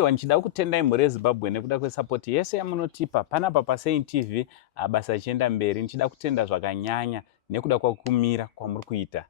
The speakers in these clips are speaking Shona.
aiwa ndichida kutendai mhuri yeZimbabwe nekuda kwesapoti yese yamunotipa panapa paSaint TV. Basa richienda mberi, ndichida kutenda zvakanyanya nekuda kwakumira kwamuri kuita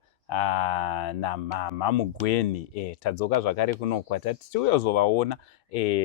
naMama Mugweni. Tadzoka zvakare kuno kwatati tiuya kuzovaona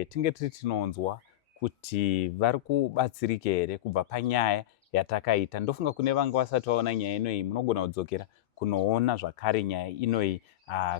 tinge tiri tinonzwa kuti vari kubatsirika here kubva panyaya yatakaita. Ndofunga kune vanga vasati vaona nyaya inoyi munogona kudzokera kunoona zvakare nyaya inoyi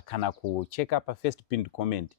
kana kucheka pafirst pinned comment,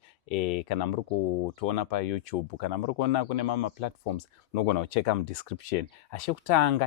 kana muri kutoona paYouTube, kana muri kuona kune mamwe platforms munogona kucheka mudescription.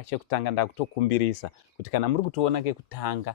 Chekutanga ndakutokumbirisa kuti kana muri kutoona kekutanga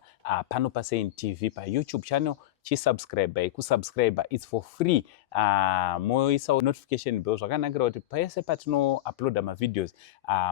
pano paSaint TV paYouTube channel, chisubscribe. Kusubscribe it's for free. Moisa notification bell zvakanakira kuti pese patino uploada mavideos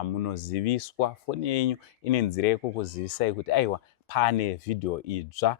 munoziviswa. Foni yenyu ine nzira yekukuzivisai kuti aiwa pane video idzva.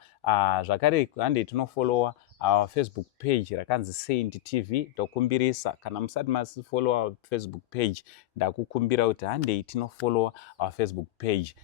Zvakare handei tinofollowa our Facebook page rakanzi Saint TV. Ndokumbirisa kana musati masifollowa our Facebook page, ndakukumbira kuti handei tinofollowa our Facebook page.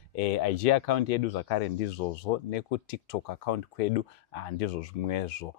IG account yedu zvakare ndizvozvo, nekuTikTok account kwedu ndizvo zvimwezvo.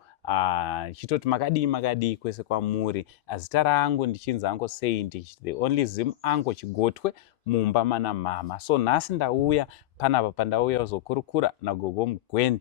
Chitoti makadii kwese kwamuri. Zita rangu ndichinzi Uncle Saint, the only Zim Uncle Chigotwe mumba mana mama. So nhasi ndauya panapa pandauya kuzokurukura nagogo Mugweni.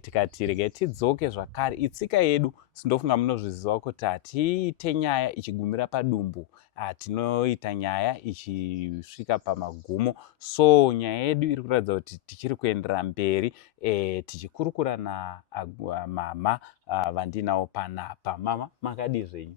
Tikati regai tidzoke zvakare. Itsika yedu sindofunga munozviziva kuti hatiite nyaya ichigumira padumbu, tinoita nyaya ichisvika pamagumo. So nyaya yedu iri kuratidza kuti tichiri kuendera mberi tichikurukura naMama vandinawo panapa. Mama, makadii zvenyu?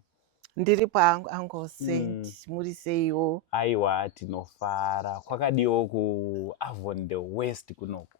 Ndiri pangu Uncle Saint. Muri seiwo? Aiwa tinofara. Kwakadiwo kuAvon the West kunoko?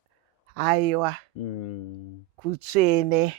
Aiwa kutsvene.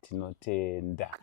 Tinotenda.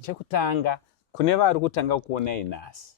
Chekutanga kune vari kutanga kuonai nhasi,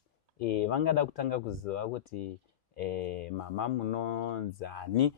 vangada kutanga kuziva kuti mama munonzani,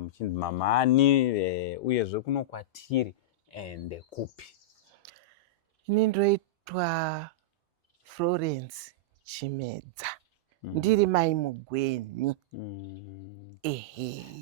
muchinzi mamani, uyezve kuno kwatiri ndekupi? Ini ndoitwa Florence Chimedza. Ndiri mai Mugweni.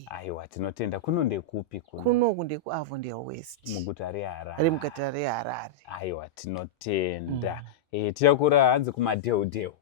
Aiwa tinotenda. Kuno ndekupi? Kuno ndekuAvon the West, muguta reHarare. Ari muguta reHarare. Aiwa tinotenda. Tichakura hanzi kumadheudheu.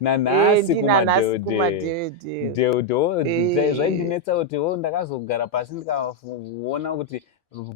Nanhasi kumadheudheu. Zvaindinetsa kuti ndakazogara pasi ndikaona kuti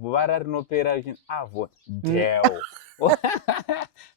vara rinopera Avon dheu.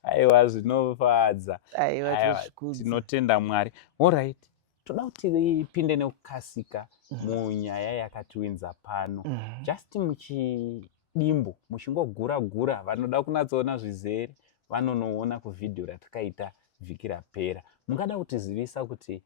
Aiwa zvinofadza. Aiwa tinotenda Mwari. Alright. Toda kuti tipinde nekukasika munyaya yakatiwinza pano. Just muchidimbu, muchingogura-gura, vanoda kunatsoona zvizere vanonoona kuvhidhio ratakaita vhiki rapera. Mungada kutizivisa kuti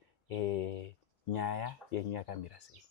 nyaya yenyu yakamira sei?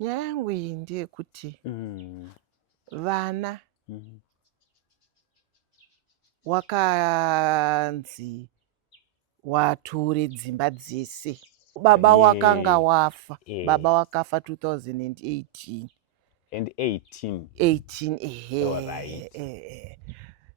Nyaya yangu iyi ndeyekuti vana wakanzi wature dzimba dzese. Baba wakanga wafa. Baba wakafa 2018. And 18. Alright.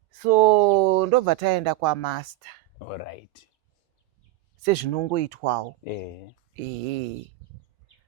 So ndobva taenda kwaMaster. Alright. Sezvinongoitwawo.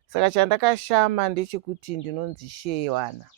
Saka chandakashama ndechekuti ndinonzi share vana.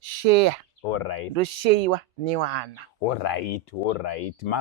Share. Alright. Ndosheyiwa newana. Alright.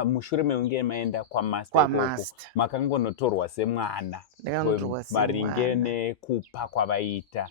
Mushure meunge maenda kwaMaster. Makangonotorwa semwana. Maringe nekupa kwavaita.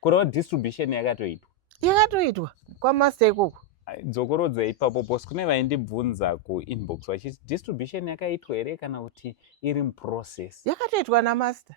Kureva distribution yakatoitwa? Yakatoitwa kwaMaster ikoko. Dzokorodza ipapo posi kune vaindibvunza kuinbox vachiti distribution yakaitwa here kana kuti iri muprocess? Yakatoitwa naMaster.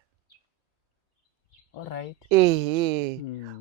Alright.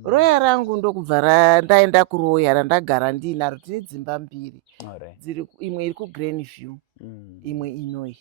Roya rangu ndokubva ndaenda kuroya randagara ndinaro. Tine dzimba mbiri. Imwe iri kuGreenview, imwe inoi.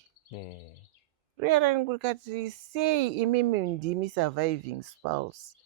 Roya rangu rikati sei imimi ndimi surviving spouse,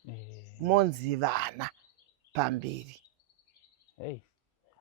monzi vana pamberi.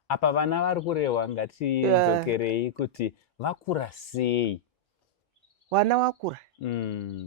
Apa vana vari kurehwa ngatidzokerei kuti vakura sei? Vana vakura.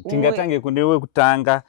Tingatange kune wekutanga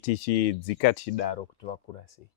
tichidzika tichidaro kuti vakura sei.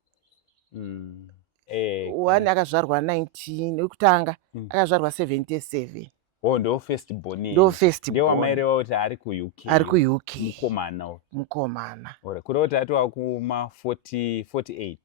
One akazvarwa 19 wekutanga akazvarwa 77. Oh, ndo first born. ndo first Ndio born. wamaireva kuti ari ku-UK. Ari ku-UK. Mukomana. Mukomana. Alright. Kureva kuti atova kuma 48.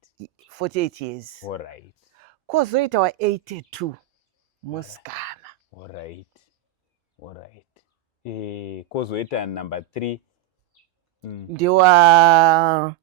48 years. Alright. Kozoita wa 82 musikana. Alright. Kozoita number 3. Ndiwa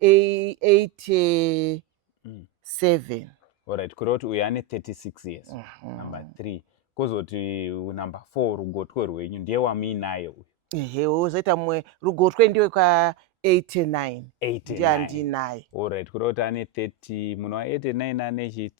87. Alright. Kureva kuti uyu ane 36 years. Number 3. Kozoti number 4 rugotwe rwenyu ndiye wamuinaye uyu. Ehe, wozoita mumwe rugotwe ndiwe kwa 89. 89. Ndiye andinaye. Alright. Kureva kuti ane 30. Munhu wa 89 ane chi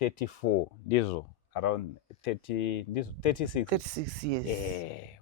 34 ndizvo. Around 30 ndizvo 36. 36 years.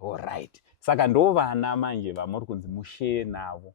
Alright. Saka ndo vana manje vamuri kunzi mushare navo.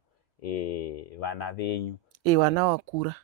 Vana venyu. Vana wakura.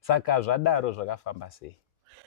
Saka zvadaro zvakafamba sei?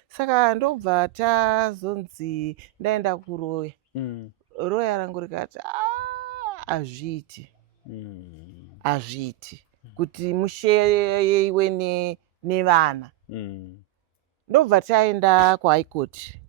Saka ndobva tazonzi ndaenda kuroya. Roya rangu rikati azviti. Azviti. Kuti musheiwe nevana. Ndobva taenda kuHigh Court.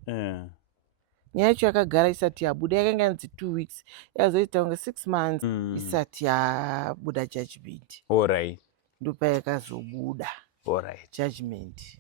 Nyaya yacho yakagara isati yabuda, yakanga yanzi 2 weeks. Yazoita kunge 6 months isati yabuda judgment. Alright. Ndopa yakazobuda. Alright. Judgment.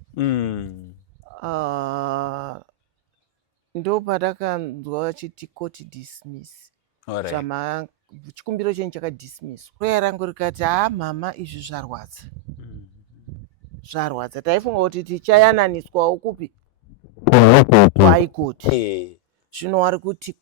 Ndopa takanzwa vachiti court dismiss. Alright. Chikumbiro chenyu chakadismiss. Roya rangu rikati mama izvi zvarwadza. Zvarwadza. Taifunga kuti tichayananiswawo kupi? High Court. Zvino vari kuti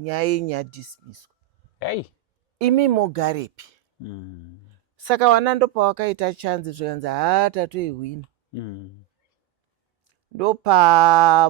nyaya yenyu yadismisswa. Imi mogarepi? Saka wana ndopa wakaita chanzi zvikanzi tatoihwina. Ndopa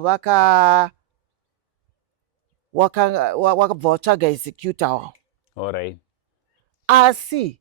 wakabva watsvaga executor wavo. Alright. Asi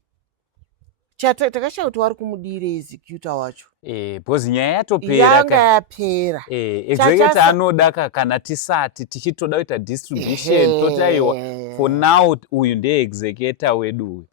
takashaya kuti wari kumudire executor wacho. Because nyaya yatopera. Yanga yapera. Executor anoda kana tisati tichitoda kuita distribution totaiwa for now uyu ndiye executor wedu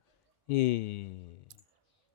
uyu.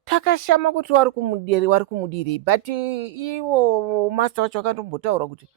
Takashama kuti wari kumudire but iwo master wacho akandombotaura kuti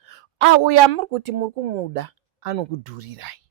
uya muri kuti muri kumuda anokudhurirai.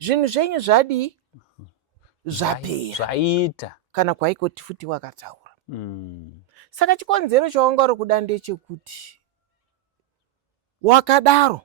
Zvinhu zvenyu zvadii? Zvapera. Zvaita. Kana kuHigh Court futi wakataura. Saka chikonzero chawanga uri kuda ndechekuti wakadaro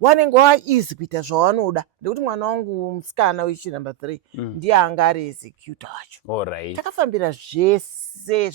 wanenge waizi kuita zvawanoda, ndekuti mwana wangu musikana wechi number 3 ndiye anga ari executor wacho. Alright. Takafambira zvese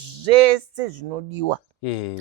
zvinodiwa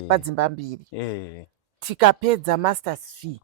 padzimba mbiri. Tikapedza masters fee.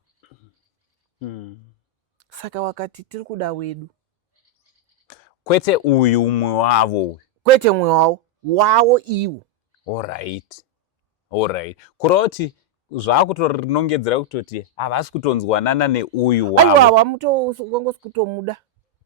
Saka wakati tiri kuda wedu. Kwete uyu umwe wavo. Kwete umwe wavo iwo. Alright. Kureva kuti zvakutorinongedzera kutoti havasi kutonzwanana neuyu wavo. Aiwa wamutongosi kutomuda.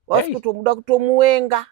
Wasi kutomuda kutomuwenga.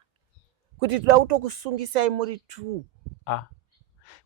Kuti toda kutokusungisai muri 2.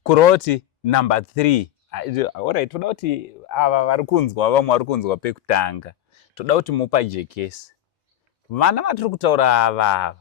Kureva kuti number 3. Alright, toda kuti ava vari kunzwa vamwe vari kunzwa pekutanga. Toda kuti mupa jekesi. Vana vatiri kutaura ava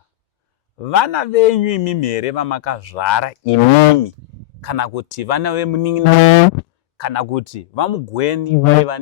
vana venyu imimi here vamakazvara imimi, kana kuti vana vemunin'ina, kana kuti vamugweni vaiva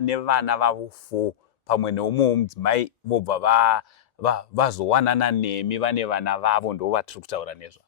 nevana vavo 4 pamwe neumwe womudzimai vobva vazowanana nemi vane vana vavo, ndo vatiri kutaura nezvavo.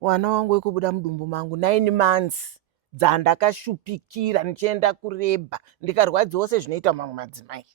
Wana wangu wekubuda mudumbu mangu 9 months dzandakashupikira nichienda kureba ndikarwadziwa sezvinoita mamwe madzimai.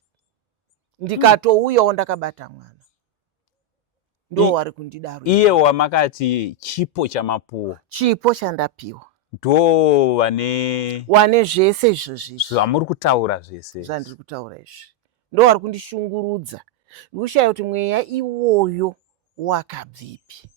Ndikatouyawo ndakabata mwana. Ndo wari kundidaro. Iye wamakati chipo chamapuwa. Chipo chandapiwa. Ndo wane zvese izvozvi. Zvamuri kutaura zvese. Zvandiri kutaura izvi. Ndo wari kundishungurudza. Ndikushaya kuti mweya iwoyo wakabvipi.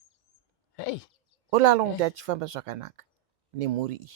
All along ndachifamba zvakanaka nemhuri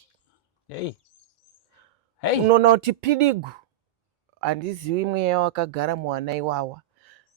iyi. Unoona kuti pidigu handizivi mweya wakagara muwana iwawa.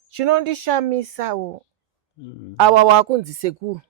Chinondishamisawo awa wakunzi sekuru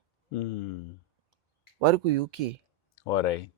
wari kuUK. Alright.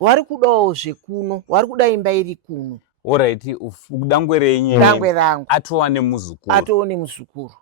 Wari kudawo zvekuno, wari kuda imba iri kuno. Alright, dangwe renyu. Dangwe rangu. Atova nemuzukuru. Atova nemuzukuru.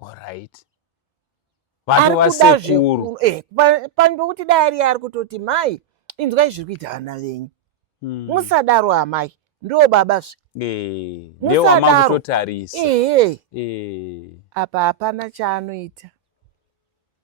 Alright. Vatova sekuru. Pandokuti dai ari kutoti mai inzwai zviri kuita vana venyu. Musadaro amai, ndo baba zve. Musadaro. Apa hapana chaanoita.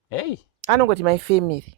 Hey. Anongoti my family.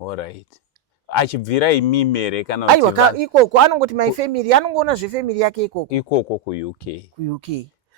Alright. Achibvira imimere kana kuti ikoko anongoti my family, anongoona zvefamily yake ikoko ku-UK. Ku-UK.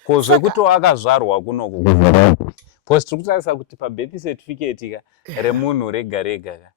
Kozve kuti wakazvarwa kunoku. Post tiri kutarisa kuti pabirth certificate remunhu rega rega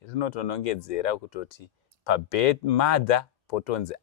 rinotonongedzera kutoti pabirth mother potonzi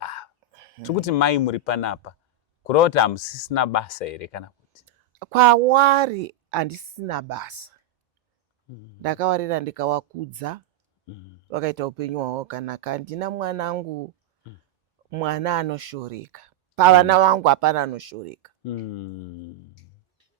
tiri kuti mai muri panapa. Kureva kuti hamusisina basa here kana kuti? Kwavari handisina basa. Ndakawarira ndikawakudza. Wakaita upenyu hwavo kanaka. Handina mwanangu mwana anoshoreka. Pavana vangu hapana anoshoreka.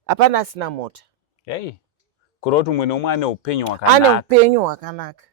Hapana asina mota. Hey. Kureva kuti umwe neumwe ane upenyu hwakanaka. Ane upenyu hwakanaka.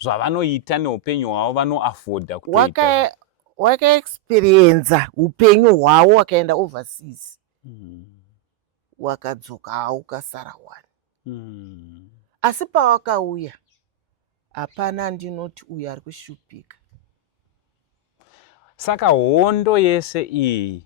Zvavanoita neupenyu hwavo vanoafoda kutoita. Wakaexperienza upenyu hwavo wakaenda overseas. Wakadzoka ukasara wani. Asi pawakauya hapana ndinoti uyu ari kushupika. Saka hondo yese iyi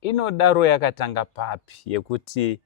inodaro yakatanga papi yekuti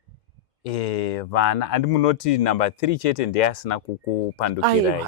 vana handi munoti number 3 chete ndiye asina kukupandukirai?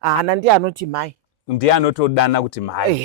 Haana ndiye anoti mai. Ndiye anotodana kuti mai.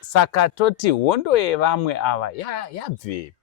Saka toti hondo yevamwe ava yabvepi?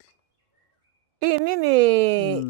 Inini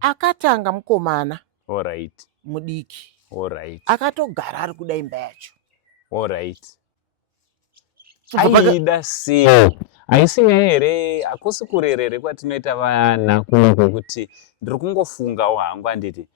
akatanga mukomana. Alright. Mudiki. Alright. Akatogara ari kuda imba yacho. Alright. Aida sei? Haisi here hakusi kurerere kwatinoita vana kuno kuti ndiri kungofungawo hangu handiti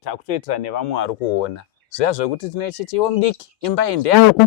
takutoitira nevamwe vari kuona zviya zvekuti tinochiti iwo mudiki imba iyi ndeyako,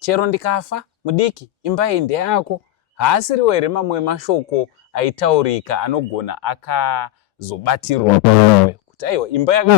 chero ndikafa mudiki imba iyi ndeyako. Haasiriwo here mamwe mashoko aitaurika anogona akazobatirwa pamoyo kuti aiwa imba yako.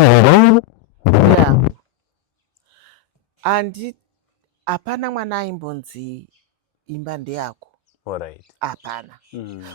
Hapana mwana aimbonzi imba ndeyako. Alright. Hapana.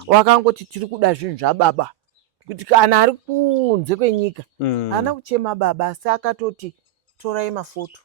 Wakangoti tiri kuda zvinhu zvababa. Kuti kana ari kunze kwenyika haana kuchema baba asi akatoti torai mafoto.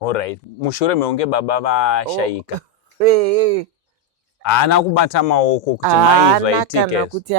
Alright. Mushure meunge baba vashayika. Haana kubata maoko kuti mai zvaitika. Kana kuti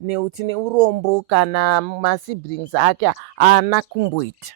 neuti neurombo kana masiblings ake haana kumboita.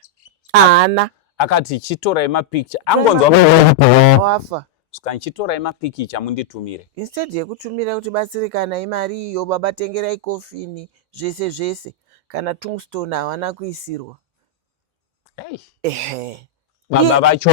Haana. Akati chitorai mapikicha angonzwa wafa. Saka chitorai mapikicha munditumire. Instead yekutumira kuti batsirikanai mari iyo baba tengerai kofini zvese zvese kana tungstone hawana kuisirwa. Baba vacho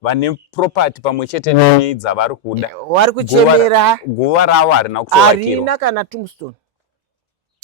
vane property pamwe chete nemidza vari kuda. Vari kuchemera. Guva ravo harina kutovakirwa. Harina kana tungstone.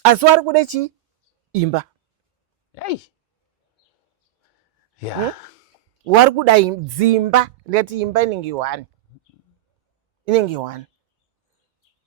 Asi vari kuda chi? Imba. Wari kuda dzimba. Ndati imba inenge 1. Inenge 1.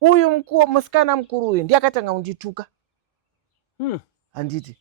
Uyu musikana mukuru uyu ndiye akatanga kundituka. Handiti.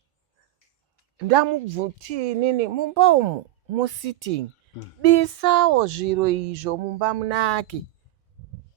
Ndamubvuti nini mumba umu musitting. Bisawo zviro izvo mumba munake.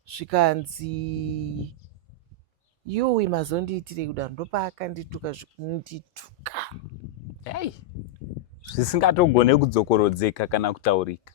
Zvikanzi yuwi mazondiitire kuda ndopakandituka zvekundituka. Zvisingatogone kudzokorodzeka kana kutaurika.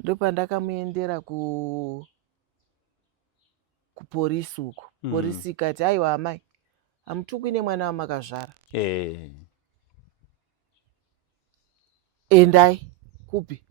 Ndopandakamuendera kupolisi uko. Polisi ikati aiwa amai hamutukwi nemwana wamakazvara. Endai kupi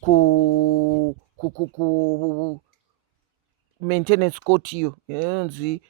ku maintenance court iyo inonzi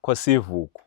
kwasivuku.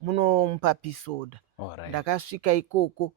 Munomupa pisoda. Ndakasvika ikoko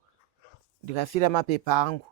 ndikafira mapepa angu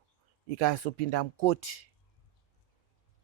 ikazopinda mukoti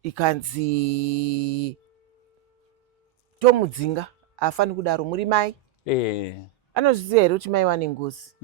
ikanzi tomudzinga afani kudaro muri mai. Anozviziva here kuti mai wane ngozi.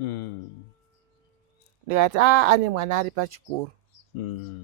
Ndikati ane mwana ari pachikoro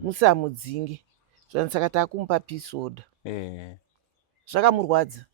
musamudzinge. Saka takumupa pisoda. Zvakamurwadza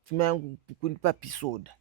kuti mai angu kundipa pisoda.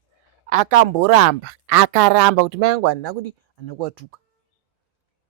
Akamboramba akaramba kuti mai angu handina kuti handina kuwatuka.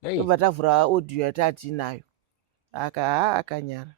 Ndobva tavhura audio yatati nayo akanyara.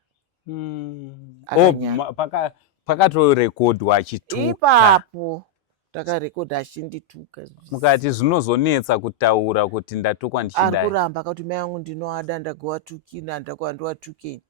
Pakatorekodwa achituka ipapo takarekodha achindituka mukati zvinozonetsa kutaura kuti ndatukwa ndichidai. Ari kuramba akati mai angu ndinoada ndagowatukina ndakuwandowatukeni.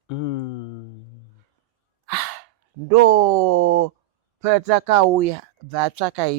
Ndo patakauya bva atsvaka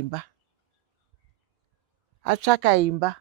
imba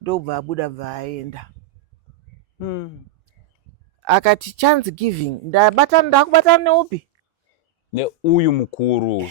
ndobva abuda bva aenda. Akati chance giving ndakubatana neupi neuyu mukuru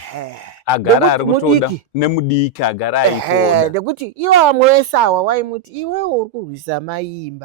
agara ari kutoda nemudiki agara aitoda ndekuti iwe vamwe vese ava waimuti iwewe uri kurwisa mai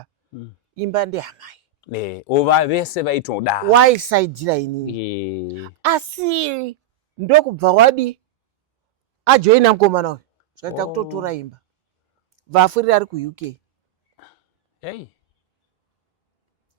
imba ndeyamai ova vese vaitoda waisaidira inini asi ndokubva wadi ajoina mukomana uyu zvaita kutotora imba vafurira ari kuuk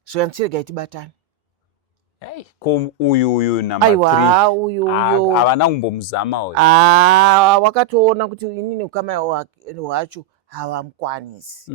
zvikandichirega itibatane. Ko uyu aiwa uyu havana kumbomuzama uyu wakatoona kuti inini ukama hwacho havamukwanisi.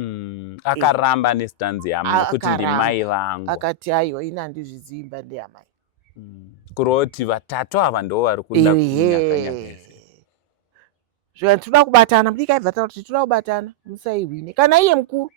Akaramba nesitanzi yamo nokuti ndimai vangu. Akati aiwa ini handizvizivi imba ndeyamai. Kuroti vatatu ava ndo vari kuda kunyakanya. Zvino toda kubatana mudiki aibva taura kuti toda kubatana musaihwine kana iye mukuru.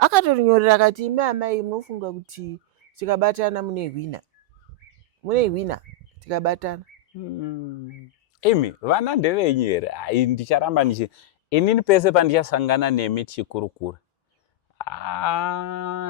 Akatonyorera akati imi amai munofunga kuti tikabatana muneihwina tikabatana. Imi vana ndevenyu here? Hai ndicharamba inini pese pandichasangana nemi tichikurukura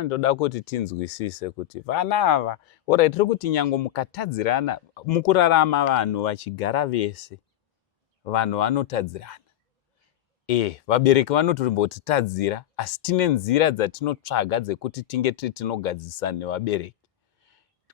ndoda kuti tinzwisise kuti vana ava ora tiri kuti nyango mukatadzirana mukurarama vanhu vachigara vese vanhu vanotadzirana. Vabereki vanotombotitadzira asi tine nzira dzatinotsvaga dzekuti tinge tinogadzisana nevabereki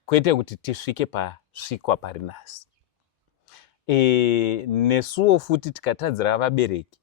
kwete kuti tisvike pasvikwa pari nhasi. Nesuwo futi tikatadzira vabereki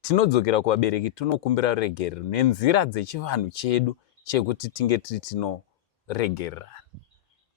tinodzokera kuvabereki tinokumbira ruregerero nenzira dzechivanhu chedu chekuti tinge tinoregererana.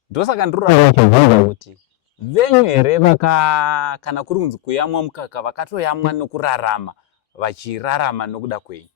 Ndosaka ndoramba kuti venyu here kana kuri kunzi kuyamwa mukaka vakatoyamwa nokurarama vachirarama nokuda kwenyu.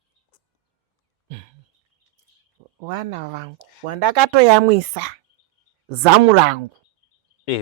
Vana vangu vandakatoyamwisa zamu rangu.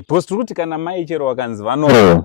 Posi tiri kuti kana mai chero vakanzi vanoroya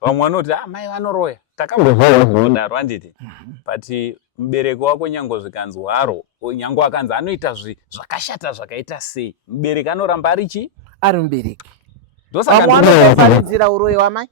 vamwe vanoti mai vanoroya takambozodaro handiti but mubereki wako nyango zvikanzi hwaro nyango akanzi anoita zvakashata zvakaita sei mubereki anoramba ari mubereki. Vamwe vanotovharidzira uroyi wamai.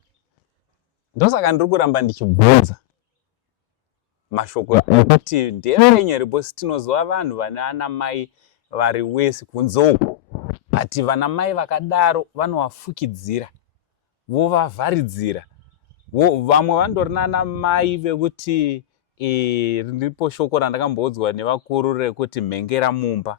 Ndosaka ndiri kuramba ndichibvunza mashoko ekuti ndevenyere bosi tinoziva vanhu vane ana mai vari wese kunze uko ati vana mai vakadaro vanovafukidzira vovavharidzira vamwe vandori nana mai vekuti riripo shoko randakamboudzwa nevakuru rekuti mhengera mumba.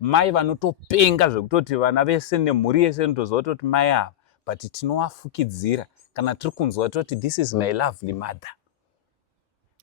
Mai vanotopenga zvekutoti vana vese nemhuri yese ndoziva kuti mai ava but tinovafukidzira kana tiri kunzwa toti this is my lovely mother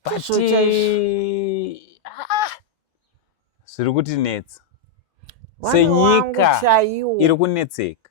but zviri kutinetsa senyika iri kunetseka.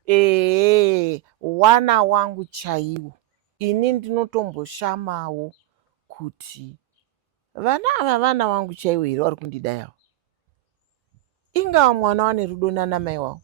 Wana wangu chaiwo ini ndinotomboshamawo kuti vana ava vana wangu chaiwo here vari kundidayawo. Ingava mwana wane rudo nana mai wavo.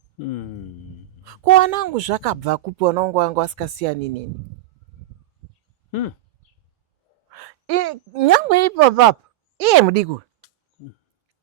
Ko vana vangu zvakabva kupi vana vangu vanga vasikasiyani neni. Nyangwe ipapapa iye mudiki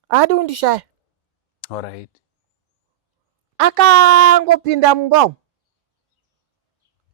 haadi kundishaya. Alright. Akangopinda mumba umu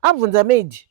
abvunza maidi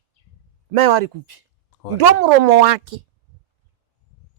mai vari kupi. Ndo muromo wake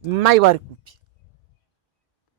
mai vari kupi.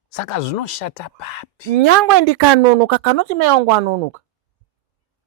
Saka zvinoshata papi. Nyangwe ndikanonoka kanoti mai wangu anonoka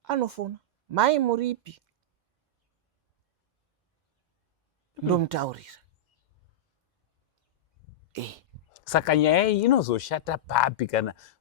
anofona mai muripi ndomutaurira. Saka nyaya iyi inozoshata papi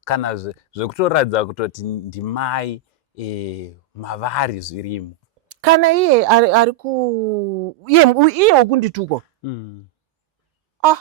kana zvekutoratidza kutoti ndimai mavari zvirimo. Kana iye ari iye wokundituka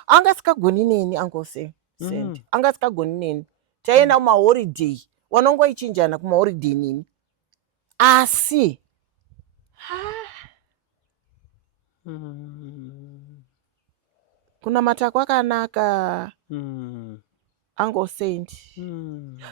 angasikagoni neni angose sendi angasikagoni neni taenda kumaholiday wanongoichinjana kumaholiday nini asi kunamata kwakanaka. Angosendi.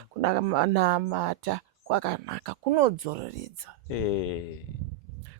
Kunamata kwakanaka kunodzororedza.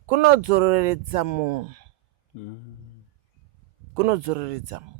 Kunodzororedza munhu. Kunodzororedza munhu.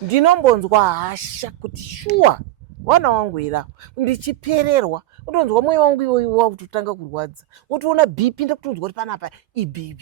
Ndinombonzwa hasha kuti shuwa wana wangu ira ndichipererwa utonzwa mwoyo wangu iwoyo wakutotanga kurwadza, utoona bp ndakutonzwa kuti panapa ibp.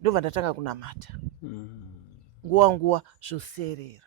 Ndobva ndatanga kunamata nguwa zvoserera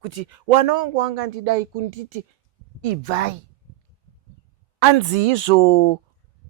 kuti wana wangu wangandidai kunditi ibvai, anzi izvo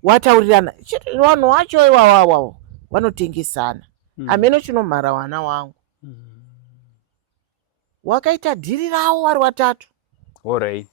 wataurirana vanhu vacho iwawawo vanotengesana. Hameno chinomhara wana wangu. Wakaita dhiri ravo vari vatatu. Alright.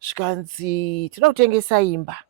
Zvikanzi tinoda kutengesa imba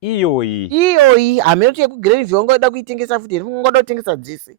iyoyi. Hameno kuti yekuGrenville wangoda kuitengesa futi here, ungoda kutengesa dzese.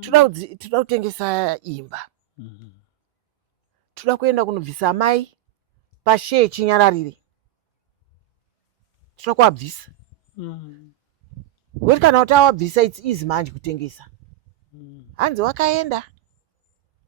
Toda kutengesa imba. Toda kuenda kunobvisa mai pashe Chinyararire. Toda kuabvisa. Woti kana kuti awabvisa it's easy manje kutengesa. Hanzi wakaenda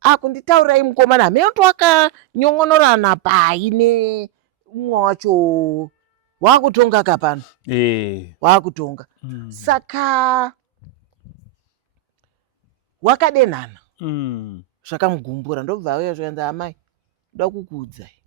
akunditaurirai mukomana, hameno kuti wakanyongonorana pai neumwe wacho wakutonga kapano. Wakutonga. Saka wakadenhana. Zvakamugumbura. Ndobva auya zvikanzi amai ndoda kukuudzai.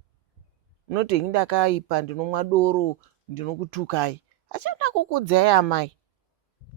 Munoti ini ndakaipa, ndinomwa doro, ndinokutukai. Achada kukuudzai amai.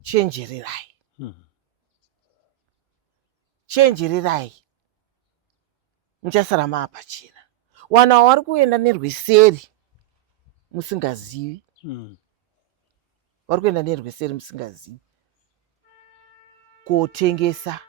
Chenjererai. Chenjererai. Muchasara maapachena. Wana vari kuenda nerweseri musingazivi. Vari kuenda nerweseri musingazivi. Kotengesa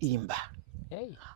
imba.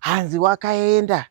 Hanzi wakaenda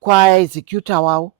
kwaexecutor wavo.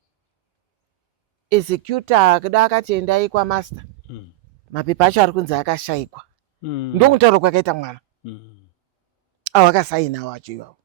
Executor akada akati endai kwamaster. Mapepa acho ari kunzi akashayikwa. Ndokutaura kwakaita mwana. Awakasaina wacho iwawo.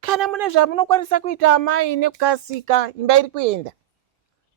Kana mune zvamunokwanisa kuita amai nekukasika, imba iri kuenda.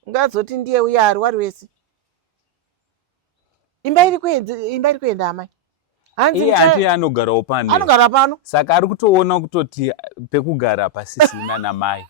Ungazoti ndiye uya ari wari wese. Imba iri kuenda amai. Hanzi ati anogara pano. Anogara pano. Saka ari kutoona kutoti pekugara pasisina namai.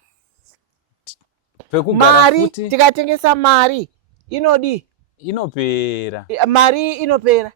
Pekugara mari futi. Tikatengesa mari inodi inopera. Mari inopera.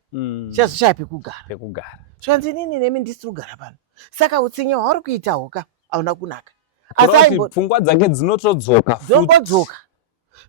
Chazvishaa pekugara. Zvanzi nini nemi ndisiri kugara pano. Saka utsinye hwauri kuita hoka hauna kunaka. Asi pfungwa dzake dzinotodzoka futi. Dzombodzoka.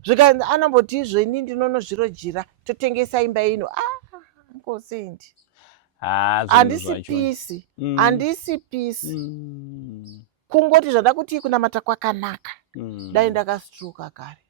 Zvikanzi anomboti izveni ndinonozvirojira totengesa imba ino. Ngosendi. Handisi pisi. Kungoti zvada kuti kunamata kwakanaka. Dai ndakastroka kare.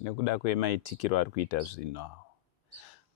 Nekuda kwemaitikiro ari kuita zvino.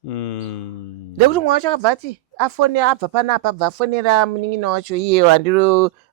Ndekuti mwana wacho akabva ati abva panapa abva afonera munin'ina wacho iye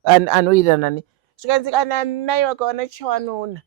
anowirirana ne. Zvikanzi kana mai vakaona chavanoona,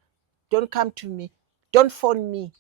don't come to me, don't phone me.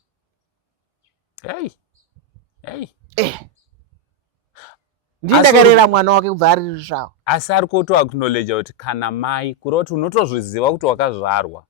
Ndindakarera mwana wake kubva ari zvavo. Asi ari kuto acknowledge kuti kana mai kureva kuti unotozviziva kuti wakazvarwa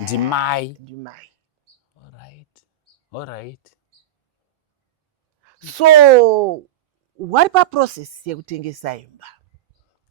ndimai. Alright. So vari paprocess yekutengesa imba.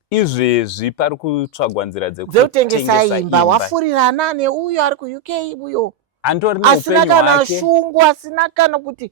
Izvezvi pari kutsvagwa nzira dzekutengesa imba. Wafurirana neuyo ari kuUK uyo. Asina kana shungu, asina kana kuti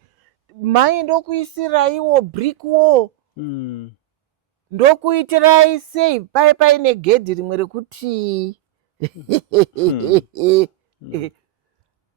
mai ndokuisiraiwo brick wall. Ndokuitirai sei paine gedhi rimwe rekuti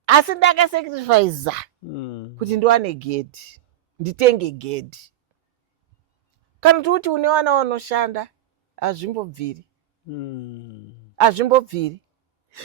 asi ndakasacrifice kuti ndiwane gedhi, nditenge gedhi. Kana kuti une vana vanoshanda hazvimbobviri.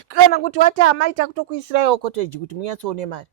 Kana kuti wati amai takutokuisiraiwo cottage kuti munyatsoone mari.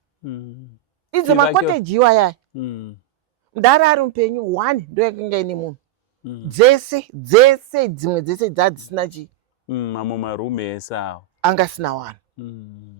Idzo makoteji iwaya. Mudhara ari mupenyu 1 ndo yakanga ine munhu. Dzese dzimwe dzese dzadzisina chi. Mamwe marume ese awo. Anga sina wanhu.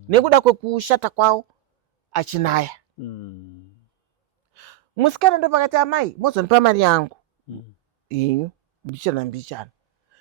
Nekuda kwekushata kwawo achinaya. Musikana ndo pakati amai mozonipa mari yangu. Inyu mbichana.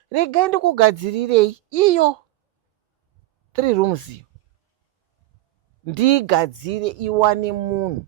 Regai ndikugadzirirei iyo 3 rooms iyo. Ndigadzire iwane munhu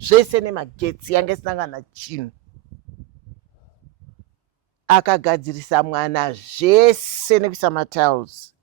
zvese nemagetsi yanga isangana chinhu. Akagadzirisa mwana zvese nekuisa matiles.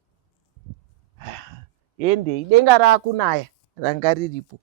Ende denga raakunaya ranga riripo.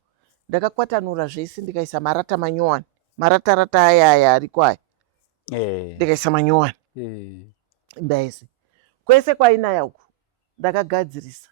Ndakakwatanura zvese ndikaisa marata manyowani. Marata aya ari kwaya. Ndikaisa manyowani. Imba yese. Kwese kwainaya uku ndakagadzirisa.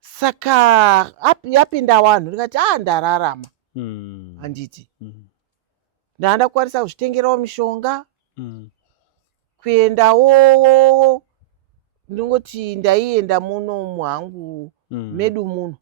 Saka yapinda wanhu ndikati ndararama. Handiti. Ndaenda kukwanisa kuzvitengerawo mishonga. Kuendawo ndingoti ndaienda muno muhangu medu muno.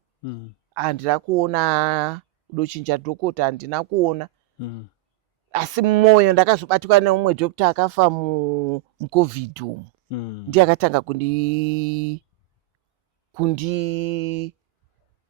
Handina kuona kudochinja dhokota, handina kuona. Asi mumwoyo ndakazobatikwa neumwe dhokota akafa muCovid umu. Ndiye akatanga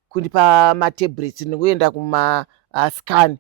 kundipa matablets nekuenda kumascan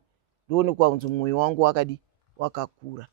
ndoonekwa kunzi mwoyo wangu wakakura.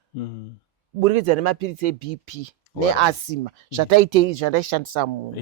Kuburikidza nemapiritsi eBP neasima zvandaishandisa muno.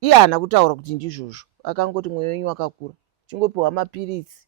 Iye haana kutaura kuti ndizvozvo, akangoti mwoyo wenyu wakakura, chingopiwa mapiritsi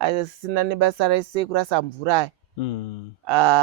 asina nebasa rese kurasa mvura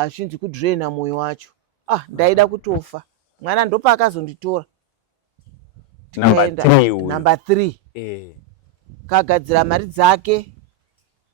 zvinzi kudhirena mwoyo wacho. Ndaida kutofa. Mwana ndopa akazonditora. Number 3. Kagadzira mari dzake,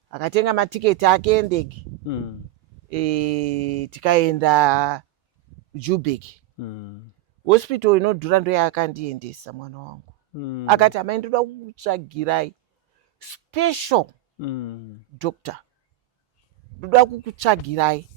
akatenga matiketi ake endege. Tikaenda Joburg. Hospital inodhura ndo yakandiendesa mwana wangu. Akati amai ndoda kukutsvagirai special doctor. Ndoda kukutsvagirai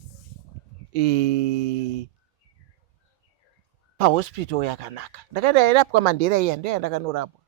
pahospital yakanaka. Ndakaenda yairapwa Mandera iya ndiyo yandakanorapwa.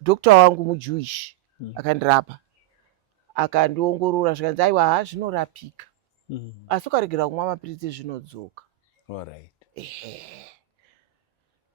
Dokta wangu muJewish akandirapa. Akandiongorora zvikanzi aiwa zvinorapika. Asi ukaregera kumwa mapiritsi zvinodzoka.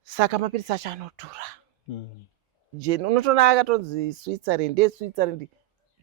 Saka mapiritsi acho anodhura. Unotoona akatonzi Switzerland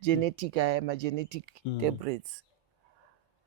genetic magenetic tablets.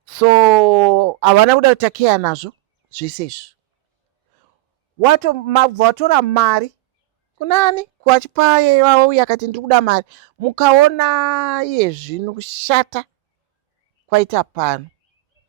So havana kuda kutakeya nazvo zvese izvo. Watora mari kunani kuvachipa yeyo uye akati ndiri kuda mari. Mukaona iye zvino kushata kwaita pano.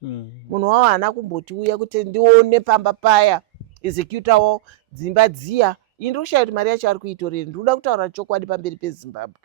Munhu wavo haana kumboti uya kuti ndione pamba paya executawo dzimba dziya. Ndiri kushaya kuti mari yacho ari kuitorere. Ndiri kuda kutaura chokwadi pamberi peZimbabwe.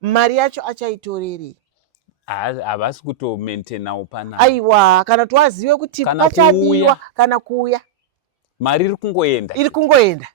Mari yacho achaitorere. Havasi kutomainteinawo panapa. Aiwa, kana kuti wazive kuti pachadiwa kana kuuya. Mari iri kungoenda. Iri kungoenda.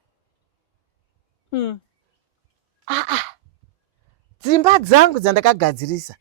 Dzimba dzangu dzandakagadzirisa.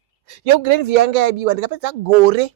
YekuGrenville yanga yabiwa ndikapedza gore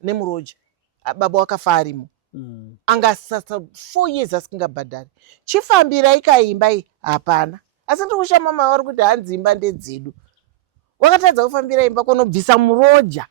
nemuroja. Baba wakafa arimo. Anga sasa 4 years asingabhadhari. Chifambira ikaimba iyi hapana. Asi ndiri kushama mavari kuti hanzi imba ndedzedu. Wakatadza kufambira imba kunobvisa muroja.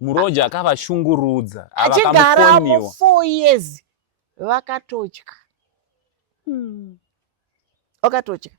Muroja akavashungurudza. Achigaramo 4 years. Vakatotya. Wakatotya.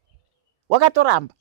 Wakatoramba.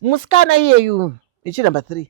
Musikana iyeyu number 3.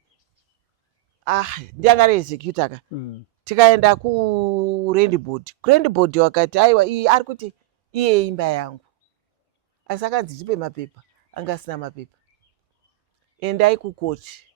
Ndianga re-executor ka. Tikaenda kuRandboard. kuRandboard wakati aiwa iyi ari kuti iye imba yangu. Asi akanzi ndipe mapepa. Anga asina mapepa. Endai kukoti.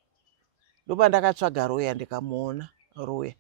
Ndopandakatsvaga roya ndikamuona roya.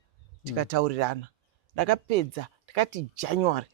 Tikataurirana. Ndakapedza. Tikati January.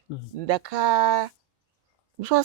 Musi wa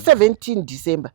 17 December.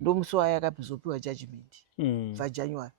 Ndomusi wayo akazopiwa judgment. January.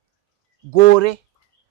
Gore.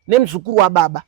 Nemuzukuru wababa.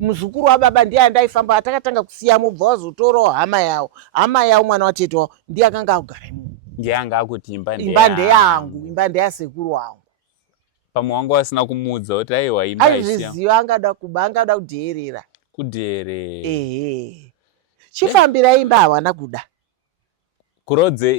Muzukuru wababa ndiye andaifamba atakatanga kusiya mubva wazotorawo hama yawo. Hama yawo mwana watete wawo ndiye akanga agara imo. Ndiye anga akuti imba ndeyangu, imba ndeyasekuru wangu. Pamwe wanga wasina kumuudza kuti aiwa imba isiya. Aizviziva angada kuba, angada kudheerera. Kudheerera. Chifambira imba hawana kuda. Kurodze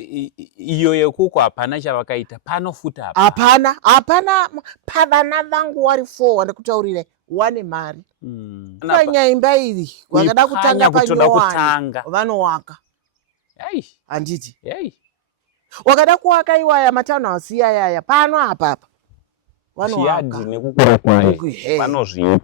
iyo yekuko hapana chavakaita. Panofuta hapana. Hapana. Pavana vangu vari 4 wandakutaurira. Wane mari. Panya imba iri. Wakada kutanga panyowani. Vanowaka. Handiti. Wakada kuwaka iwaya matownhouse iyaya. Pano apapa. Vanowaka.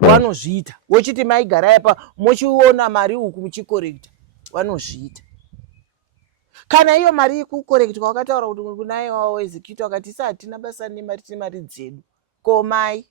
Vanozviita. Wochiti maigara yapa. Mochiona mari uku muchikorekta. vanozviita. Kana iyo mari kukorektwa wakataura kuti kunai wawo executor wakati isa hatina basa nemari tine mari dzedu komai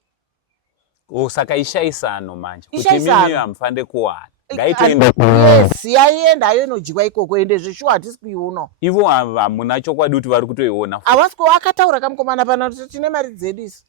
saka ishaisano manje kuti Ishaisano. mimi hamufande kuwana ngaitoenda yes yaienda hayo inodyiwa ikoko ende zvishuwa hatisi kuiona ivo hamuna chokwadi kuti vari kutoiona havasi akataura kamukomana pana kuti tine mari dzedu isu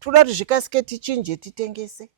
toda kuti zvikasike tichinje titengese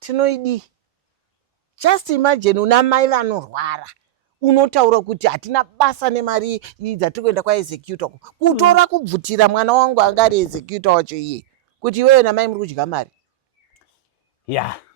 tinoidii. Just imagine una mai vanorwara unotaura kuti hatina basa nemari dzatiri kuenda kwaexecutor kutora kubvutira mwana wangu anga ari executor wacho iye kuti iwewe namai muri kudya mari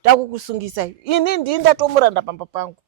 takukusungisai ini ndii ndatomuranda pamba pangu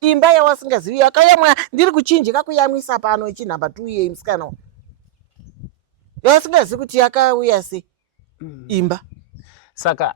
imba yawasingazivi yakayamwa ndiri kuchinja kakuyamwisa pano ichinhamba 2 iye musikana yawasingazivi kuti yakauya sei imba. Saka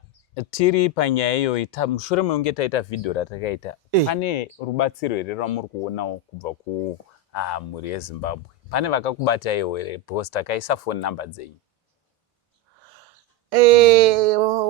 tiri panyaya iyoyi mushure meunge taita vhidhiyo ratakaita pane rubatsiro here ramuri kuonawo kubva kumhuri yeZimbabwe? Pane vakakubataiwo here because takaisa phone number dzenyu?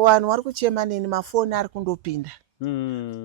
Vanhu vari kuchema neni mafoni ari kundopinda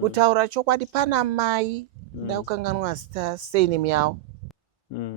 kutaura chokwadi. Pana mai ndaukanganwa zita surname yawo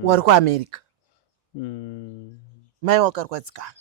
wari kuAmerica mai wakarwadzikana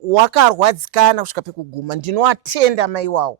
wakarwadzikana kusvika pekuguma. Ndinoatenda mai wawo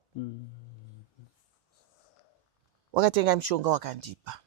wakatenga mushonga wakandipa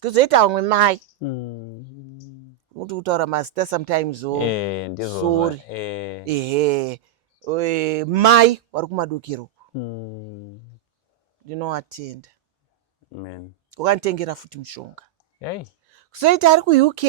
kuzoita vamwe mai kuti kutaura mazita sometimes sorry mai wari kumadokero ndinoatenda wakanditengera futi mushonga kuzoita ari kuUK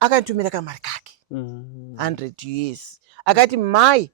akanditumira kamari kake 100 US akati mai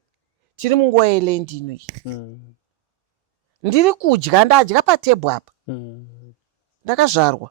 tiri munguva yeLendi inoyi ndiri kudya ndadya patebwe apa ndakazvarwa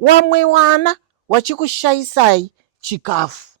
wamwe wana wachikushayisai chikafu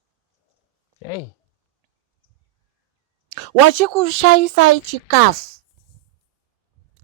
wachikushayisai chikafu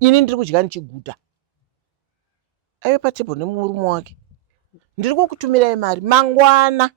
ini ndiri kudya nichiguta aive patebwe nemurume wake ndiri kukutumirai mari mangwana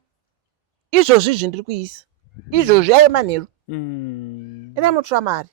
izvozvi zvindiri kuisa izvozvi aive manheru ina mutora mari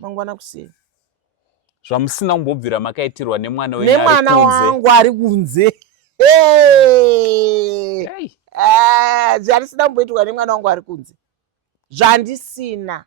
mangwana kuseni zvamusina kumbobvira makaitirwa nemwana wangu ari kunze zvarisina kumboitirwa nemwana wangu ari kunze zvandisina.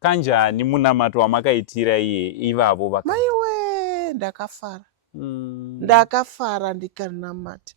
Kanjani munamato wamakaitira iye ivavo maiwe ndakafara ndakafara ndikanamata.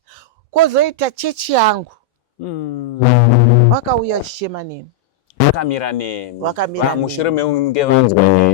Kozoita chechi yangu vakauya chichema nemi wakamira nemi mushure meunge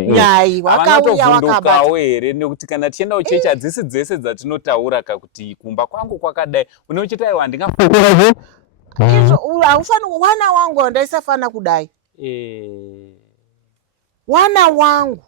nyai wakauya wakabata here nekuti kana tienda kuchechi hadzisi dzese dzatinotaura kakuti kumba kwangu kwakadai unochita iwa ndingafana haufani wana wangu ndaisafana kudai wana wangu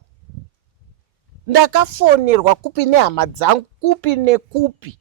ndakafonerwa kupi nehama dzangu kupi nekupi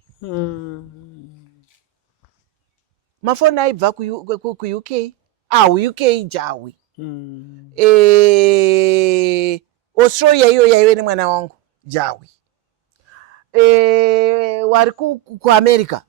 mafoni aibva kuUK UK jawi Australia iyo yaive nemwana wangu jawi wari kuAmerica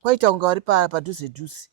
kwaita unga wari padhuze dhuze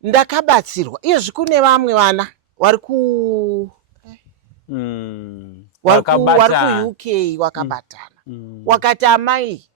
ndakabatsirwa iyezvi kune vamwe vana wari kuUK wakabatana wakati amai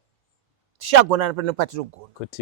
tichagona patinogona kuti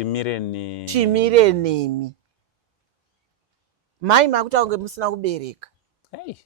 timire nemi mai makuti aunge musina kubereka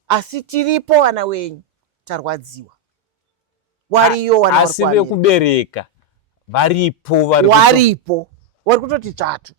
asi tiripo vana wenyu tarwadziwa wariyo wana asi vekubereka varipo vari kutoti tsvatu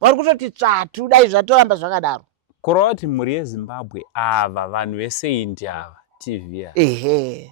vari kutoti tsvatu dai zvatoramba zvakadaro kurova kuti mhuri yeZimbabwe ava vanhu veseindi ava TV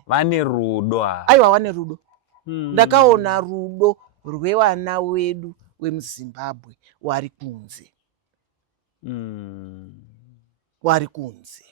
vane rudo aiwa vane rudo ndakaona rudo rwevana wedu wemuZimbabwe wari kunze wari kunze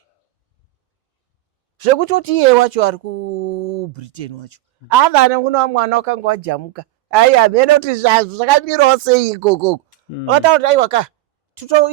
zvekutoti iye wacho ari kuBritain wacho avana kuna mwana wakanga wajamuka ai hamene kuti zvazvo zvakamirawo sei ikokoko vataura kuti aiwa ka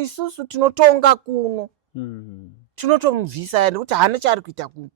isusu tinotonga kuno tinotomubvisa nekuti haana chaari kuita kuno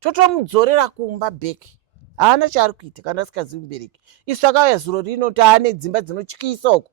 totomudzorera kumba bheki haana chaari kuita kana asikazivi mubereki. Isu takauya zuro rino taane dzimba dzinotyisa uko.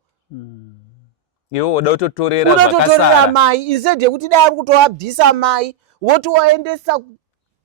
Iwe uda kutotorera unototorera mai instead yekuti dai ari kutovabvisa mai wotowaendesa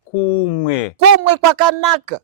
kumwe kwakanaka.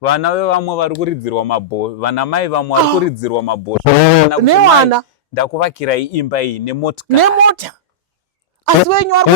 Vana vevamwe vari kuridzirwa mabhosvo, vana mai vamwe vari kuridzirwa mabhosvo newana ndakuvakirai imba iyi nemota. Asi wenyu ari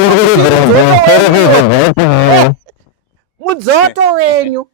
mudzoto wenyu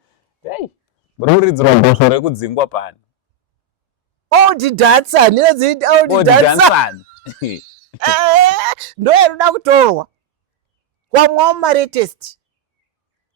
muri kuridzirwa bhosvo rekudzingwa pano. Didhatsani ndo yaruda kutorwa kwamwawo maretest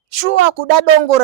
shuwa kuda dongo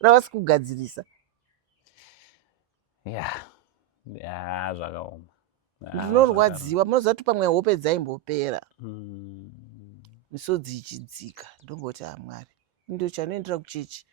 ravasi kugadzirisa. Zvakaoma. Ndinorwadziwa, munoziva kuti pamwe hope dzaimbopera misodzi ichidzika. Ndomboti Mwari ndo chanoendera kuchechi.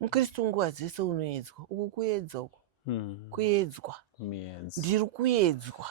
Mukristu nguva dzese unoedzwa uku kuedzwa uku kuedzwa ndiri kuedzwa.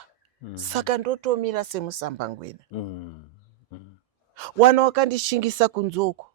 Saka ndotomira semusambangwena. Wana wakandishingisa kunzoko,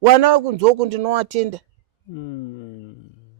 wana wekunzoko ndinowatenda.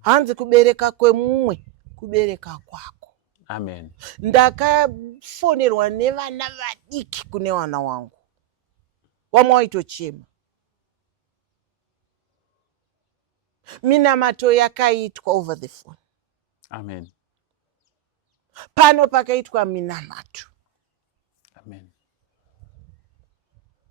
Hanzi kubereka kwemumwe kubereka kwako. Amen. Ndakafonerwa nevana vadiki kune wana wangu, wamwe waitochema. Minamato yakaitwa over the phone. Amen. Pano pakaitwa minamato. Amen.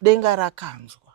Denga rakanzwa.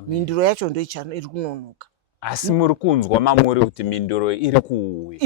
Minduro yacho ndo iri kunonoka. Asi muri kunzwa mamuri kuti minduro iri kuuya.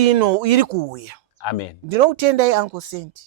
Iri kuuya. Amen. Ndinokutendai Uncle Sandy.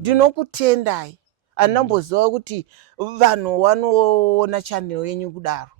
Ndinokutendai. Andamboziva kuti vanhu vanoona channel yenyu kudaro.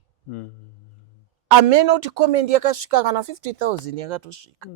Ameno kuti comment yakasvika kana 50,000 yakatosvika.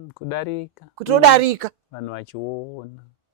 Kutodarika. Vanhu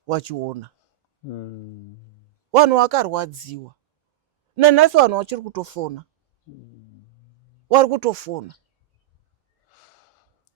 vachiona. Vanhu vakarwadziwa. Nanhasi vanhu vachiri kutofona. Vari kutofona.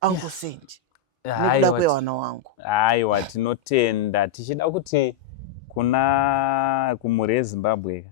Uncle Sandy. Nekuda kwevana wangu. Aiwa, tinotenda tichida kuti kuna kumhuri yeZimbabwe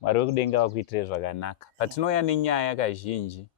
Mwari wekudenga vakuitire zvakanaka. Patinouya nenyaya kazhinji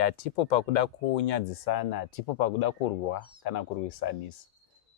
hatipo pakuda kunyadzisana, hatipo pakuda kurwa kana kurwisanisa.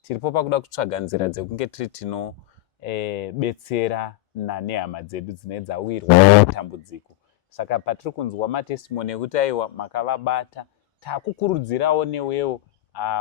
Tiripo pakuda kutsvaga nzira dzekunge tiri tinobetsera nehama dzedu dzine dzawirwa netambudziko. Saka patiri kunzwa matestimony ekuti aiwa makavabata, takukurudzirawo newewo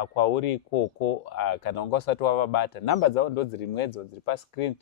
kwauri ikoko kana wanga usati wavabata. Namba dzavo ndo dziri mwedzo dziri pascreen.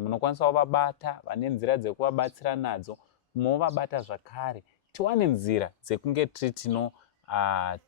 Munokwanisa kuvabata, vane nzira dzekuvabatsira nadzo, movabata zvakare. Tiwane nzira dzekunge tiri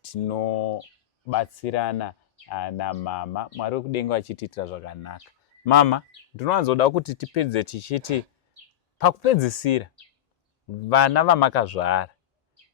tinobatsirana namama. Mwari wekudenga vachitiitira zvakanaka. Mama, ndinowanzoda kuti tipedze tichiti pakupedzisira vana vamakazvara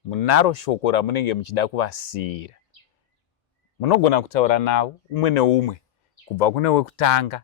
munaro shoko ramunenge muchida kuvasiyira. Munogona kutaura navo umwe neumwe kubva kune wekutanga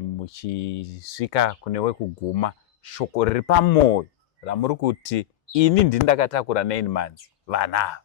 muchisvika kune wekuguma, shoko riri pamwoyo ramuri kuti ini ndini ndakatakura 9 months vana.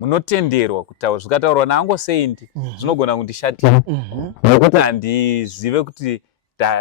Munotenderwa kutaura. Zvikataurwa naAngle Sandy zvinogona kundishatira nekuti handizive kuti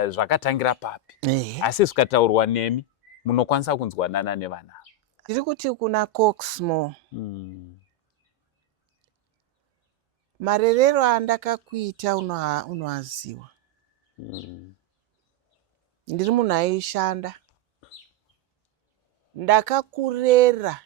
zvakatangira papi. Asi zvikataurwa nemi munokwanisa kunzwanana nevana. Ndiri kuti kuna Coxmo, marerero andakakuita unoaziwa. Ndiri munhu aishanda. Ndakakurera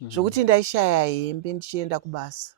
zvokuti ndaishaya hembe ndichienda kubasa.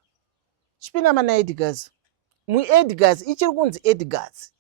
Chipinda mana Edgars. MuEdgars ichiri kunzi Edgars.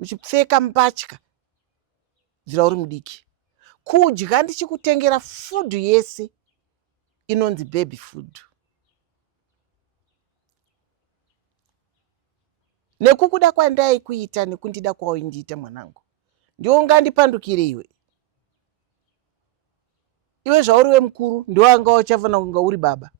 Uchipfeka mbatya zira uri mudiki. Kudya ndichikutengera food yese inonzi baby food. Nekukuda kwandai kuita nekundida kwawaindiita mwanangu, ndiwo ngandipandukire iwe. Iwe zvauri wemukuru ndiwo anga uchafanira kunga uri baba.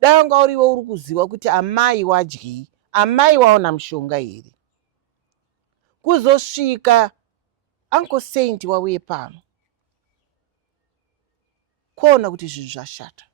Dai wanga uriwe uri kuziva kuti amai wadyei, amai waona mushonga here. Kuzosvika Uncle Sandy wauye pano kuona kuti zvinhu zvashata.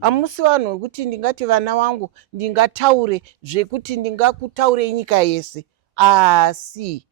Hamusi vanhu vekuti ndingati vana vangu ndingataure zvekuti ndingakutaurei nyika yese. Asi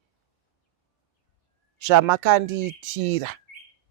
zvamakandiitira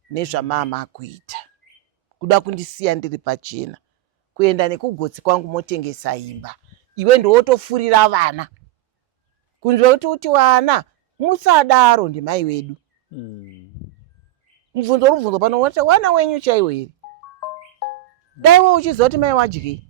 nezvamama kuita, kuda kundisiya ndiri pachena, kuenda nekugotsi kwangu motengesa imba, iwe ndowotofurira vana. Kunzwe kuti vana musadaro ndimai wedu. Mubvunzo rubvunzo pano wati wana wenyu chaiwo here? Daiwo uchiziva kuti mai wadyei?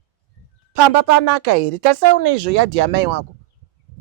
Pamba panaka here? Tasaona izvo yadhi yamai wako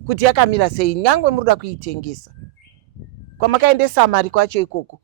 kuti yakamira sei, nyangwe muruda kuitengesa. Kwamakaendesa mari kwacho ikoko.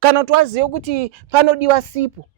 Kana kuti wazive kuti panodiwa sipo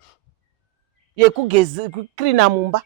yekukrina mumba,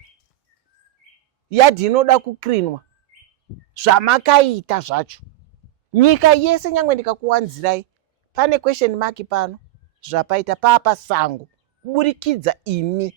yadhi inoda kukrinwa, zvamakaita zvacho. Nyika yese nyangwe ndikakuwanzirai, pane question mark pano zvapaita papa sango kuburikidza imi.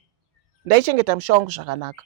Ndaichengeta musha wangu zvakanaka.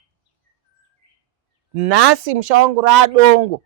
Nhasi musha wangu radongo,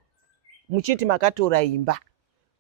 muchiti makatora imba.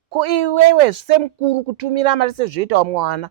Ko iwewe semukuru kutumira mari sezvoita vamwe vana,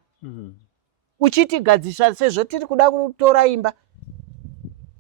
uchitigadzisa sezvo tiri kuda kutora imba,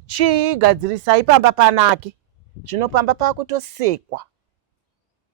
chigadzirisai pamba panake. Zvino pamba pako tosekwa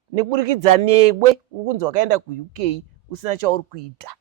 nekuburikidza newe ukunzi wakaenda kuUK usina chauri kuita.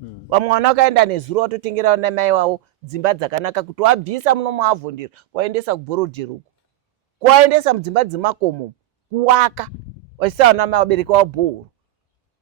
Vamwe vana wakaenda nezuro watotengera namai wavo dzimba dzakanaka kuti wabvisa muno muavhondero waendesa kuBhorodhero uko, kuwaendesa mudzimba dzemakomo kuwaka wachisa vana vabereki wavo bhoro.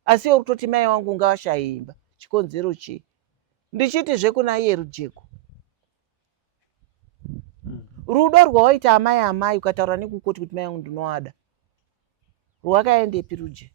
Asi iwe kutoti mai wangu ngavashaye imba, chikonzero chii? Ndichiti zvekuna iye rujeko, rudo rwawaita amai ukataura nekukoti kuti mai wangu ndinoada, rwakaendepi ruje?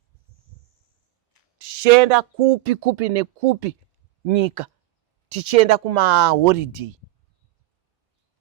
Tichienda kupi nekupi nyika, tichienda kumahorideyi,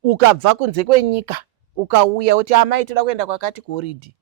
ukabva kunze kwenyika ukauya kuti amai toda kuenda kwakati kuhorideyi,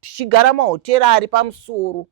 tichigara mahotera ari pamusoro.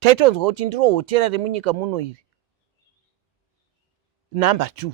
Taitonzwa kuti ndiro hotera remunyika muno iri, namba 2,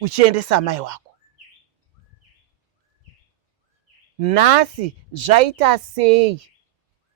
uchiendesa mai wako. Nhasi zvaita sei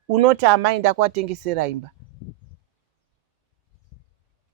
unoti amai ndakuatengesera imba?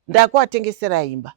Ndakuatengesera imba.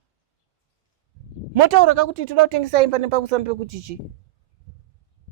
Motauraka kuti toda kutengesa imba nepakusamba pekuti chi?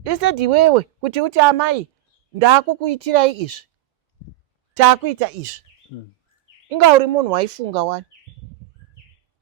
Instead iwewe kuti uti amai ndakukuitirai izvi, takuita izvi. Inga uri munhu waifunga wani,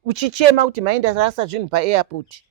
uchichema kuti mai ndarasa zvinhu paairport,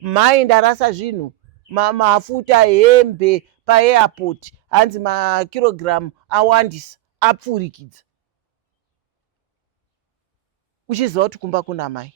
mai ndarasa zvinhu, mafuta, hembe paairport, hanzi makirogiramu awandisa, apfurikidza. Uchiziva kuti kumba kuna mai.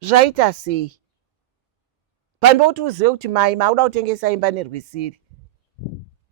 Zvaita sei? Pambe kuti uzive kuti mai mauda kutengesa imba nerweseri,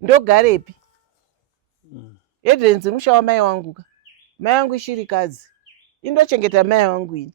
ndogarepi? Edrenzi musha wamai wangu ka. Mai wangu ishirikadzi, indochengeta mai wangu ini.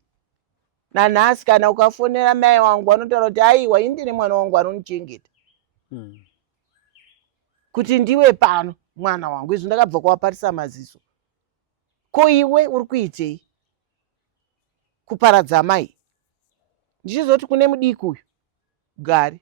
Nanhasi kana ukafonera mai wangu anotaura kuti aiwa indine mwana wangu anonichengeta. Kuti ndiwe pano mwana wangu, izvo ndakabva kuwaparisa maziso. Ko iwe uri kuitei? Kuparadza mai. Ndichizoti kune mudiki uyu, gari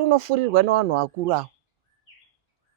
unofurirwa nevanhu vakuru avo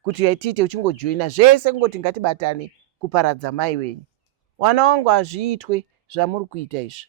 kuti yaitiite uchingojoina zvese kungoti ngatibatane kuparadza mai wenyu. Wana wangu hazviitwe zvamuri kuita izvi.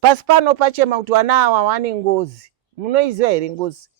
Pasi pano pachema kuti vana ava vane ngozi. Munoiziva here ngozi?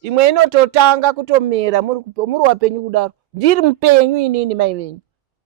Imwe inototanga kutomera muri wapenyu kudaro, ndiri mupenyu inini mai venyu,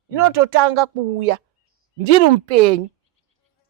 inototanga kuuya ndiri mupenyu.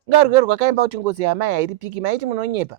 Ngarwe rwakaimba kuti ngozi yamai hairipiki, maiti munonyepa,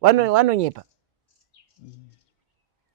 vanonyepa.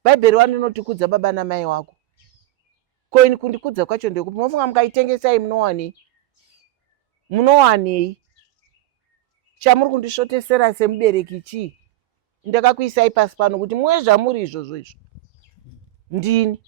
Bhaibheri vanotikudza baba namai wako. Ko ini kundikudza kwacho ndekupi? Mofunga mukaitengesai munowanei? Munowanei? Chamuri kundisvotesera semubereki chii? Ndakakuisai pasi pano kuti muwe zvamuri izvozvo izvo. Ndini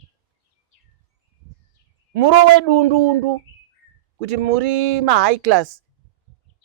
murowe dundundu kuti muri mahigh class,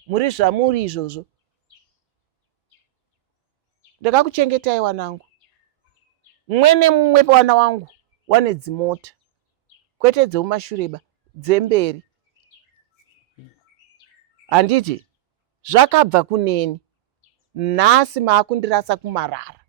muri zvamuri izvozvo. Ndakakuchengetai wanangu. Mumwe nemumwe pawana wangu wane dzimota, kwete dzeumashureba, dzemberi. Handiti zvakabva kuneni, nhasi maakundirasa kumarara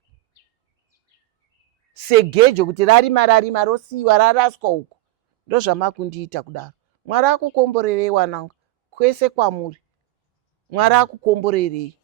segejo kuti rarima rosiyiwa raraswa uko. Ndozvamakundiita kudaro. Mwari akukomborerei wanangu, kwese kwamuri. Mwari akukomborerei.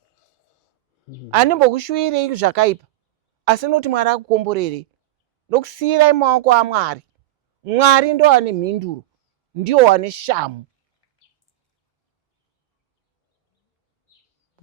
Handimbokushuvirei zvakaipa, asi noti Mwari akukomborerei. Ndokusiyirai mumaoko aMwari. Mwari ndo ane mhinduro, ndiwo wane shamu.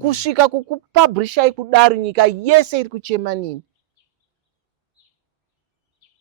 Kusvika kukupabhurishai kudaro, nyika yese iri kuchema nini.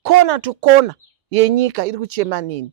Kona to kona yenyika iri kuchema nini,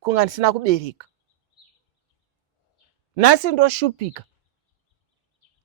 kunga ndisina kubereka. Nhasi ndoshupika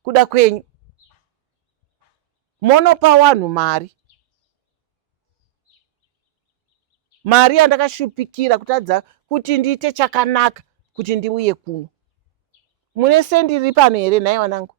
kuda kwenyu. Monopa vanhu mari, mari yandakashupikira kutadza kuti ndiite chakanaka kuti ndiuye kuno. Mune sendi riri pano here nhai wanangu?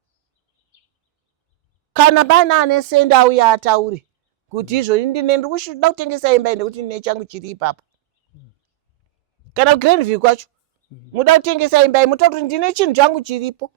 Kana pane ane sendi auya ataure kuti izvoni ndiri kutengesa imba nekuti ndine changu chiri ipapo. Kana kuGrenville kwacho muda kutengesa imba muta kuti ndine chinhu changu chiripo,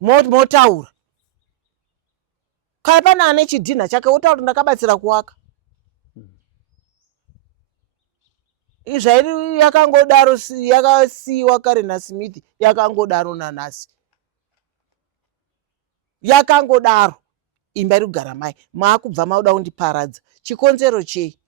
motaura. Kana pane ane chidhina chake otaura kuti ndakabatsira kuwaka. Izvairi yakangodaro, yakasiyiwa kare naSmith, yakangodaro nanhasi. Yakangodaro, imba iri kugara mai, maakubva mauda kundiparadza. Chikonzero chei?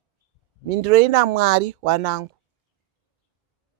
Mhinduro ina Mwari wanangu.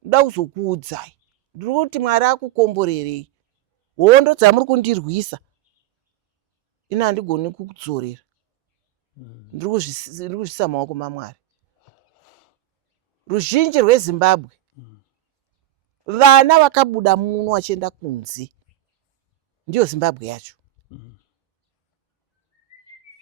Ndoda kuzokuudzai, ndiri kuti Mwari akukomborerei. Hondo dzamuri kundirwisa ina handigoni kukudzorera. Ndiri kuzvisa maoko maMwari. Ruzhinji rweZimbabwe, vana vakabuda muno vachienda kunze, ndiyo Zimbabwe yacho.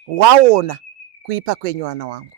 Waona kuipa kwenyu vana wangu.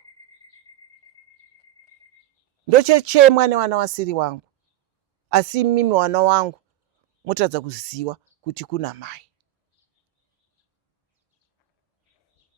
Ndochechemwa nevana vasiri wangu, asi mimi vana wangu motadza kuziva kuti kuna mai.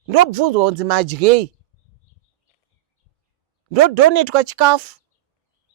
Ndobvunzwa kunzi madyei, ndodhonetwa chikafu,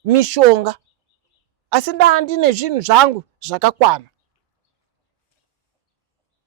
mishonga, asi ndine zvinhu zvangu zvakakwana.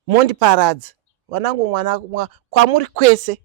Mondiparadza. Wanangu, kwamuri kwese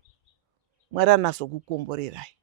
Mwari anazokukomborerai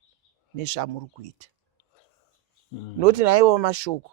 nezvamuri kuita. Noti naivo mashoko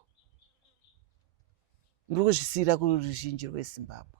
ndiri kuzvisiyira kuruzhinji rweZimbabwe.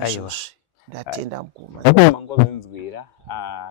Aiwa, ndatenda mukoma. Mangovinzwira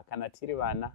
kana tiri vana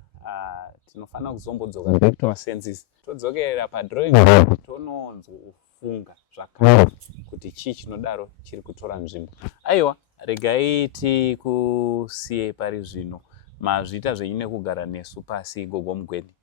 tinofanira kuzombodzoka back to our senses, todzokerera padrawing board tononzofunga zvakare kuti chii chinodaro chiri kutora nzvimbo. Aiwa, regai tikusiye pari zvino. Mazviita zvenyu nekugara nesu pasi gogo mugweni.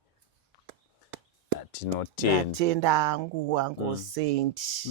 Tinotenda hangu Saint.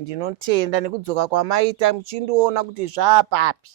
Ndinotenda nekudzoka kwamaita muchindiona kuti zvaapapi.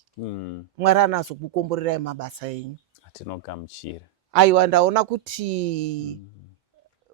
Mwari anazokukomborerai mabasa enyu. Tinogamuchira. Aiwa, ndaona kuti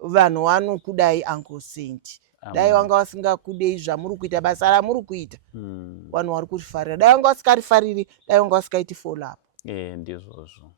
vanhu vanokudai Uncle Saint. Dai vanga vasingakudei zvamuri kuita, basa ramuri kuita, vanhu vari kurifarira. Dai vanga vasikarifariri, dai vanga vasikaiti follow up. Ndizvozvo.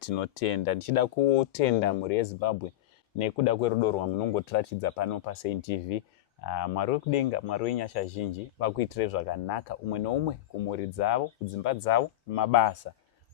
Tinotenda, ndichida kutenda mhuri yeZimbabwe nekuda kwerudo rwamunongotiratidza pano paSaint TV. Mwari wekudenga, Mwari wenyasha zhinji, vakuitire zvakanaka umwe noumwe kumhuri dzavo, kudzimba dzavo, mabasa.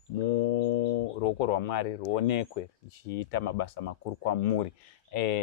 Muruoko rwaMwari ruonekwe ruchiita mabasa makuru kwamuri.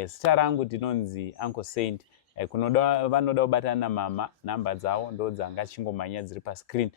Zita rangu ndinonzi Uncle Saint. Vanoda kubatana namama, namba dzavo ndo dzanga chingomhanya dziri pascreen.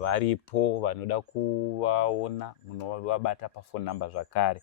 Varipo vanoda kuvaona, munovabata pafone number zvakare.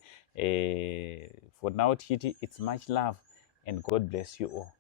For now tichiti it's much love and God bless you all.